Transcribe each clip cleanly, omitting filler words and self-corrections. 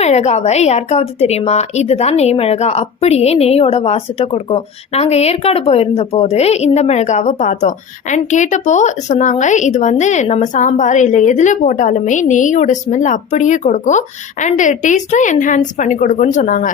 மிளகாவை யாருக்காவது தெரியுமா? இதுதான் நெய் மிளகா. அப்படியே நெய்யோட வாசத்தை கொடுக்கும். நாங்கள் ஏற்காடு போயிருந்த போது இந்த மிளகாவை பார்த்தோம். அண்ட் கேட்டப்போ சொன்னாங்க, இது வந்து நம்ம சாம்பார் இல்லை எதில் போட்டாலுமே நெய்யோட ஸ்மெல் அப்படியே கொடுக்கும். அண்டு டேஸ்ட்டும் என்ஹான்ஸ் பண்ணி கொடுக்கும்னு சொன்னாங்க.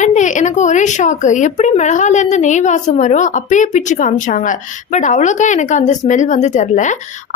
அண்டு எனக்கு ஒரே ஷாக்கு, எப்படி மிளகாலேருந்து நெய் வாசம் வரும்? அப்பயே பிச்சு காமிச்சாங்க. பட் அவ்வளோக்கா எனக்கு அந்த ஸ்மெல் வந்து தெரில.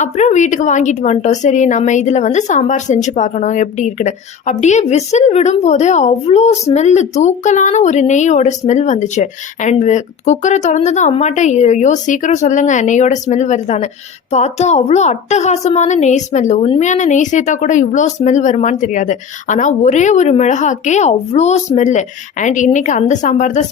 அப்புறம் வீட்டுக்கு வாங்கிட்டு வந்துட்டோம். சரி, நம்ம இதில் வந்து சாம்பார் செஞ்சு பார்க்கணும் எப்படி இருக்குன்னு. அப்படியே விசில் விடும்போது அவ்வளோ ஸ்மெல்லு, தூக்கலான ஒரு நெய்யோட ஸ்மெல் வந்துச்சு. அண்ட் குக்கரை திறந்ததும் அம்மாட்ட, ஐயோ சீக்கிரம் சொல்லுங்க நெய்யோட ஸ்மெல் வருதான்னு. பார்த்தா அவ்வளோ அட்டகாசமான நெய் ஸ்மெல்லு. உண்மையான நெய் சேர்த்தா கூட இவ்வளோ ஸ்மெல் வருமானு தெரியாது. ஆனால் ஒரே ஒரு மிளகாக்கே அவ்வளோ ஸ்மெல்லு. அண்ட் இன்னைக்கு அந்த சாம்பார் தான்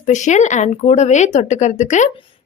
ஸ்பெஷல். அண்ட் கூடவே தொட்டுக்கிறதுக்கு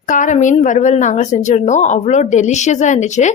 கார மீன் வறுவல் நாங்கள் செஞ்சுருந்தோம். அவ்வளோ டெலிஷியஸாக இருந்துச்சு.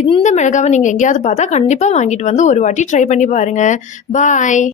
இந்த மிளகாவை நீங்கள் எங்கேயாவது பார்த்தா கண்டிப்பாக வாங்கிட்டு வந்து ஒரு வாட்டி ட்ரை பண்ணி பாருங்கள். பாய்.